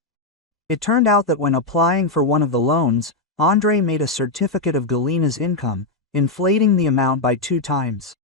It turned out that when applying for one of the loans, Andrei made a certificate of Galina's income, inflating the amount by 2 times.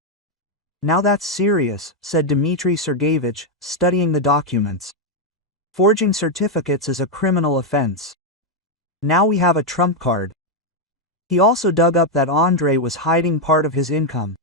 Now that's serious, said Dmitry Sergeyevich, studying the documents. Forging certificates is a criminal offense. Now we have a trump card. He also dug up that Andrei was hiding part of his income.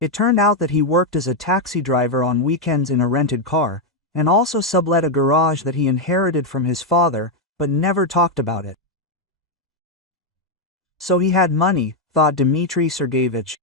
It turned out that he worked as a taxi driver on weekends in a rented car, and also sublet a garage that he inherited from his father, but never talked about it. So he had money, thought Dmitry Sergeyevich.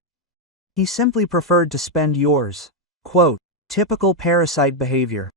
He simply preferred to spend yours. Quote, typical parasite behavior.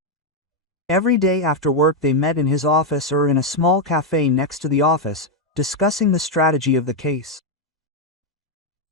Every day after work they met in his office or in a small cafe next to the office, discussing the strategy of the case.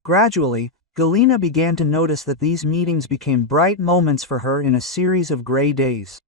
Gradually, Galina began to notice that these meetings became bright moments for her in a series of gray days.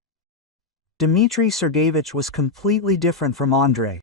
Dmitry Sergeyevich was completely different from Andrei.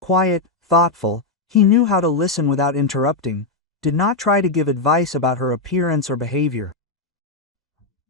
Quiet, thoughtful, he knew how to listen without interrupting, did not try to give advice about her appearance or behavior.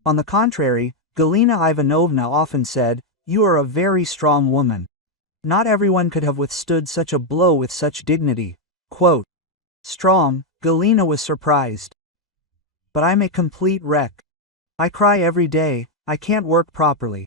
On the contrary, Galina Ivanovna often said, "You are a very strong woman. Not everyone could have withstood such a blow with such dignity." Quote, strong, Galina was surprised. But I'm a complete wreck. I cry every day, I can't work properly.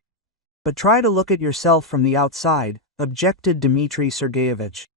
But try to look at yourself from the outside, objected Dmitry Sergeyevich.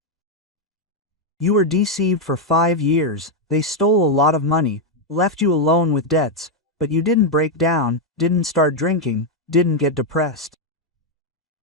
You were deceived for 5 years, they stole a lot of money, left you alone with debts, but you didn't break down, didn't start drinking, didn't get depressed.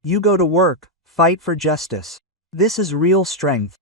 You go to work, fight for justice. This is real strength.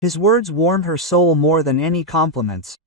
His words warmed her soul more than any compliments.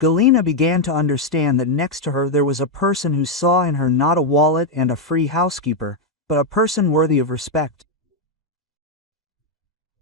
Galina began to understand that next to her there was a person who saw in her not a wallet and a free housekeeper, but a person worthy of respect.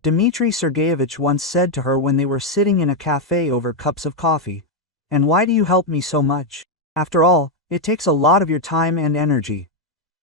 Dmitry Sergeyevich once said to her when they were sitting in a cafe over cups of coffee, "And why do you help me so much? After all, it takes a lot of your time and energy."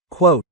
Quote.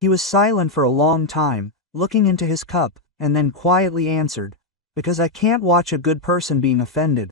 He was silent for a long time, looking into his cup, and then quietly answered, "Because I can't watch a good person being offended.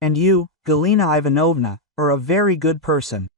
And you, Galina Ivanovna, are a very good person."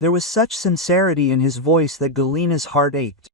There was such sincerity in his voice that Galina's heart ached.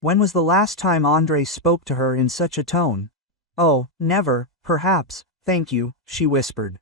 When was the last time Andrei spoke to her in such a tone? "Oh, never, perhaps, thank you," she whispered.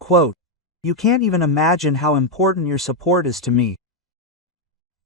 Quote. "You can't even imagine how important your support is to me.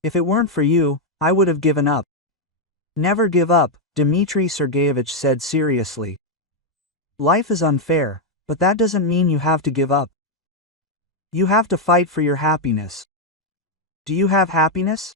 If it weren't for you, I would have given up." "Never give up," Dmitry Sergeyevich said seriously. "Life is unfair, but that doesn't mean you have to give up. You have to fight for your happiness." "Do you have happiness?"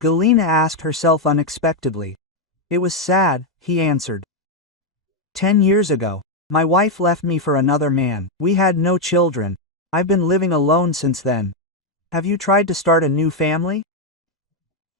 Galina asked herself unexpectedly. "It was sad," he answered. 10 years ago, my wife left me for another man. We had no children. I've been living alone since then. Have you tried to start a new family?"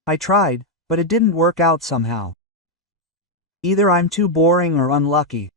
"I tried, but it didn't work out somehow. Either I'm too boring or unlucky."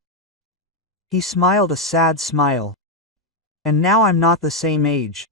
He smiled a sad smile. "And now I'm not the same age."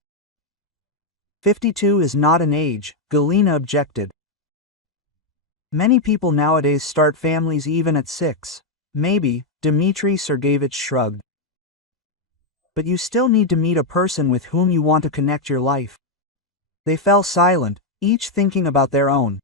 52 is not an age, Galina objected. "Many people nowadays start families even at 6. Maybe," Dmitry Sergeyevich shrugged. "But you still need to meet a person with whom you want to connect your life." They fell silent, each thinking about their own.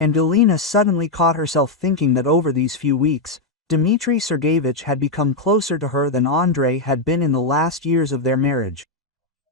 And Galina suddenly caught herself thinking that over these few weeks, Dmitry Sergeyevich had become closer to her than Andrei had been in the last years of their marriage.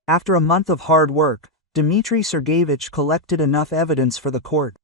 After a month of hard work, Dmitry Sergeyevich collected enough evidence for the court.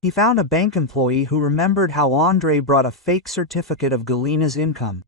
He found a bank employee who remembered how Andrei brought a fake certificate of Galina's income.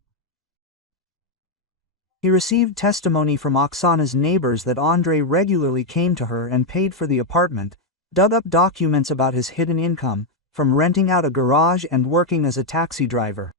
He received testimony from Oksana's neighbors that Andrei regularly came to her and paid for the apartment, dug up documents about his hidden income, from renting out a garage and working as a taxi driver.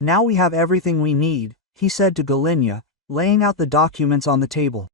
"Now we have everything we need," he said to Galina, laying out the documents on the table.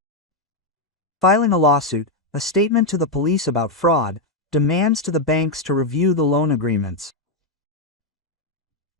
Filing a lawsuit, a statement to the police about fraud, demands to the banks to review the loan agreements.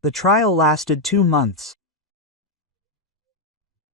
The trial lasted 2 months.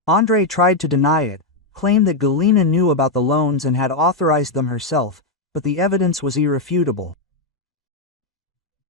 Andrei tried to deny it, claimed that Galina knew about the loans and had authorized them herself, but the evidence was irrefutable.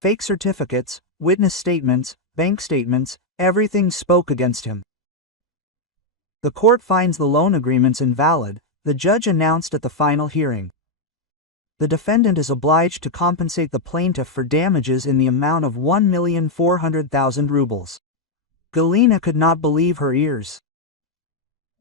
Fake certificates, witness statements, bank statements, everything spoke against him. The court finds the loan agreements invalid, the judge announced at the final hearing. The defendant is obliged to compensate the plaintiff for damages in the amount of 1,400,000 rubles. Galina could not believe her ears.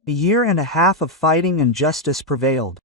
A year and a half of fighting and justice prevailed.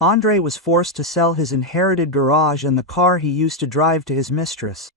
Andrei was forced to sell his inherited garage and the car he used to drive to his mistress.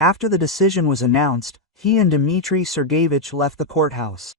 After the decision was announced, he and Dmitry Sergeyevich left the courthouse.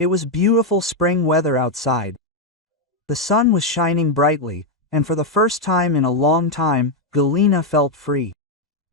It was beautiful spring weather outside. The sun was shining brightly, and for the first time in a long time, Galina felt free.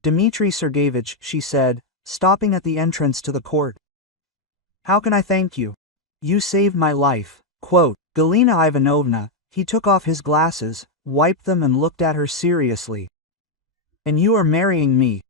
"Dmitry Sergeyevich," she said, stopping at the entrance to the court. "How can I thank you? You saved my life." Quote. Galina Ivanovna, he took off his glasses, wiped them and looked at her seriously. "And you are marrying me?"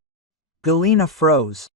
Galina froze.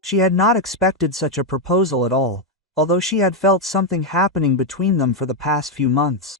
She had not expected such a proposal at all, although she had felt something happening between them for the past few months.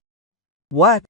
"What?"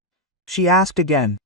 she asked again.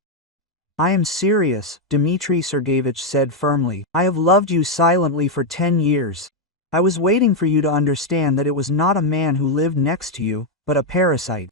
"I am serious," Dmitry Sergeyevich said firmly. "I have loved you silently for 10 years. I was waiting for you to understand that it was not a man who lived next to you, but a parasite.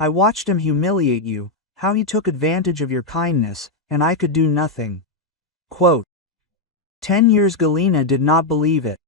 I watched him humiliate you, how he took advantage of your kindness, and I could do nothing." Quote. 10 years. Galina did not believe it.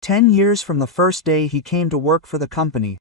10 years from the first day he came to work for the company.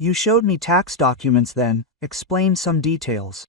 "You showed me tax documents then, explained some details.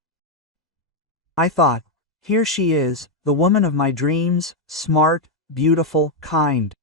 I thought, here she is, the woman of my dreams, smart, beautiful, kind.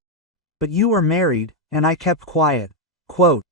But you were married, and I kept quiet." Quote.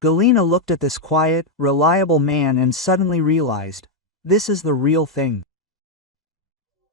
Galina looked at this quiet, reliable man and suddenly realized, this is the real thing.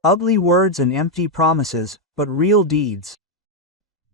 Ugly words and empty promises, but real deeds.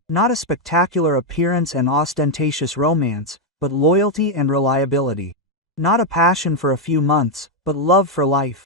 Not a spectacular appearance and ostentatious romance, but loyalty and reliability. Not a passion for a few months, but love for life.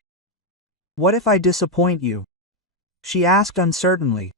What if I disappoint you? She asked uncertainly.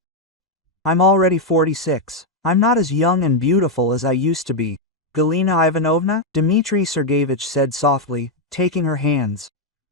I'm already 46. I'm not as young and beautiful as I used to be. Galina Ivanovna, Dmitry Sergeyevich said softly, taking her hands.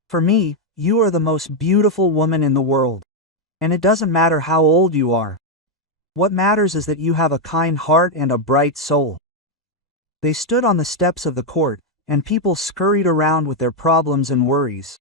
For me, you are the most beautiful woman in the world. And it doesn't matter how old you are. What matters is that you have a kind heart and a bright soul. They stood on the steps of the court, and people scurried around with their problems and worries.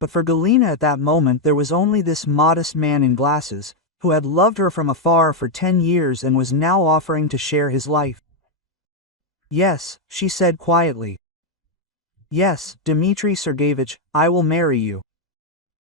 But for Galina at that moment there was only this modest man in glasses, who had loved her from afar for 10 years and was now offering to share his life. Yes, she said quietly. Yes, Dmitry Sergeyevich, I will marry you.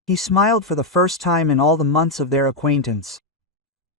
He smiled for the first time in all the months of their acquaintance.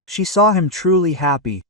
She saw him truly happy.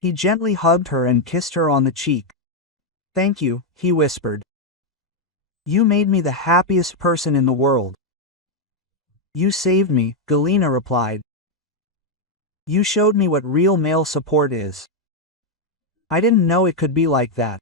He gently hugged her and kissed her on the cheek. Thank you, he whispered. You made me the happiest person in the world. You saved me, Galina replied. You showed me what real male support is. I didn't know it could be like that.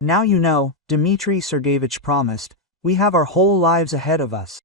Now you know, Dmitry Sergeyevich promised, we have our whole lives ahead of us.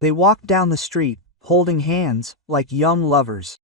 They walked down the street, holding hands, like young lovers.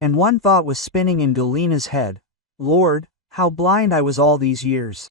And one thought was spinning in Galina's head. Lord, how blind I was all these years.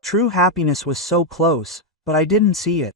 True happiness was so close, but I didn't see it.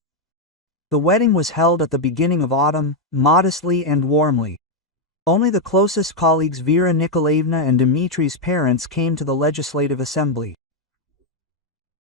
The wedding was held at the beginning of autumn, modestly and warmly. Only the closest colleagues Vera Nikolaevna and Dmitry's parents came to the legislative assembly.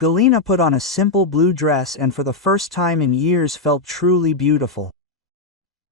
Galina put on a simple blue dress and for the first time in years felt truly beautiful.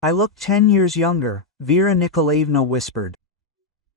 I look 10 years younger, Vera Nikolaevna whispered.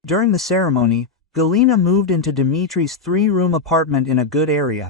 During the ceremony, Galina moved into Dmitry's 3-room apartment in a good area.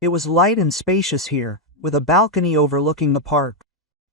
It was light and spacious here, with a balcony overlooking the park.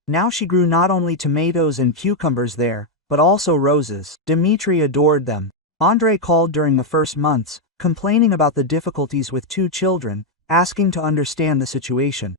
Now she grew not only tomatoes and cucumbers there, but also roses. Dmitry adored them. Andrei called during the first months, complaining about the difficulties with 2 children, asking to understand the situation.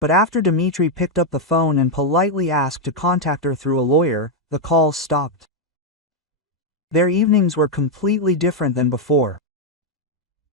But after Dmitry picked up the phone and politely asked to contact her through a lawyer, the calls stopped. Their evenings were completely different than before.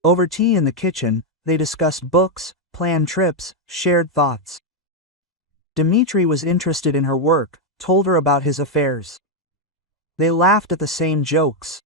Over tea in the kitchen, they discussed books, planned trips, shared thoughts. Dmitry was interested in her work, told her about his affairs. They laughed at the same jokes.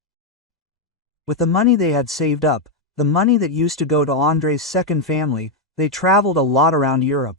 With the money they had saved up, the money that used to go to Andrei's second family, they traveled a lot around Europe.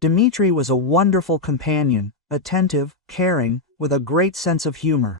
Dmitry was a wonderful companion, attentive, caring, with a great sense of humor.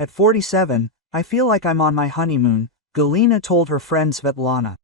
At 47, I feel like I'm on my honeymoon, Galina told her friend Svetlana.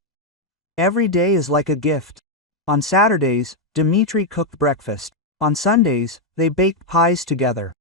Every day is like a gift. On Saturdays, Dmitry cooked breakfast. On Sundays, they baked pies together.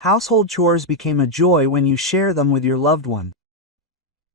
Household chores became a joy when you share them with your loved one.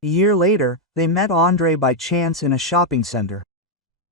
A year later, they met Andrei by chance in a shopping center.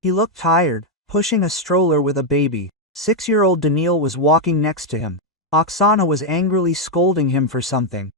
He looked tired, pushing a stroller with a baby. 6-year-old Daniil was walking next to him. Oksana was angrily scolding him for something.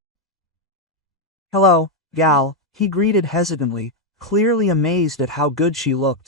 Hello, Gal, he greeted hesitantly, clearly amazed at how good she looked.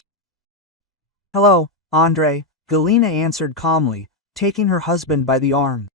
Hello, Andrei, Galina answered calmly, taking her husband by the arm.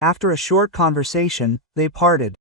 After a short conversation, they parted.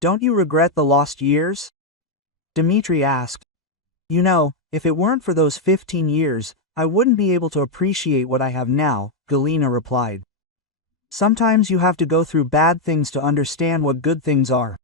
Don't you regret the lost years? Dmitry asked. You know, if it weren't for those 15 years, I wouldn't be able to appreciate what I have now, Galina replied. Sometimes you have to go through bad things to understand what good things are.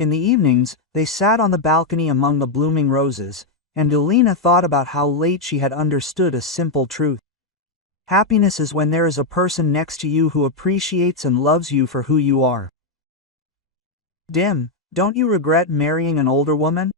In the evenings, they sat on the balcony among the blooming roses, and Galina thought about how late she had understood a simple truth. Happiness is when there is a person next to you who appreciates and loves you for who you are. Don't you regret marrying an older woman?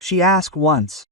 She asked once.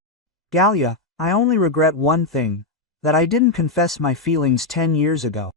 Galia, I only regret one thing, that I didn't confess my feelings 10 years ago.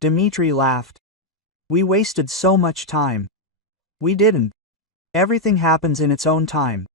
Dmitry laughed. We wasted so much time. We didn't. Everything happens in its own time.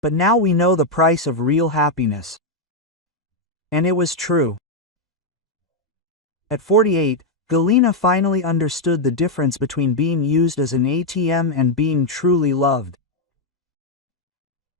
But now we know the price of real happiness. And it was true. At 48, Galina finally understood the difference between being used as an ATM and being truly loved.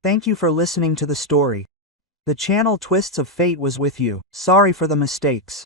Thank you for listening to the story. The channel Twists of Fate was with you. Sorry for the mistakes.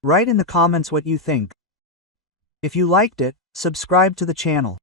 Write in the comments what you think. If you liked it, subscribe to the channel.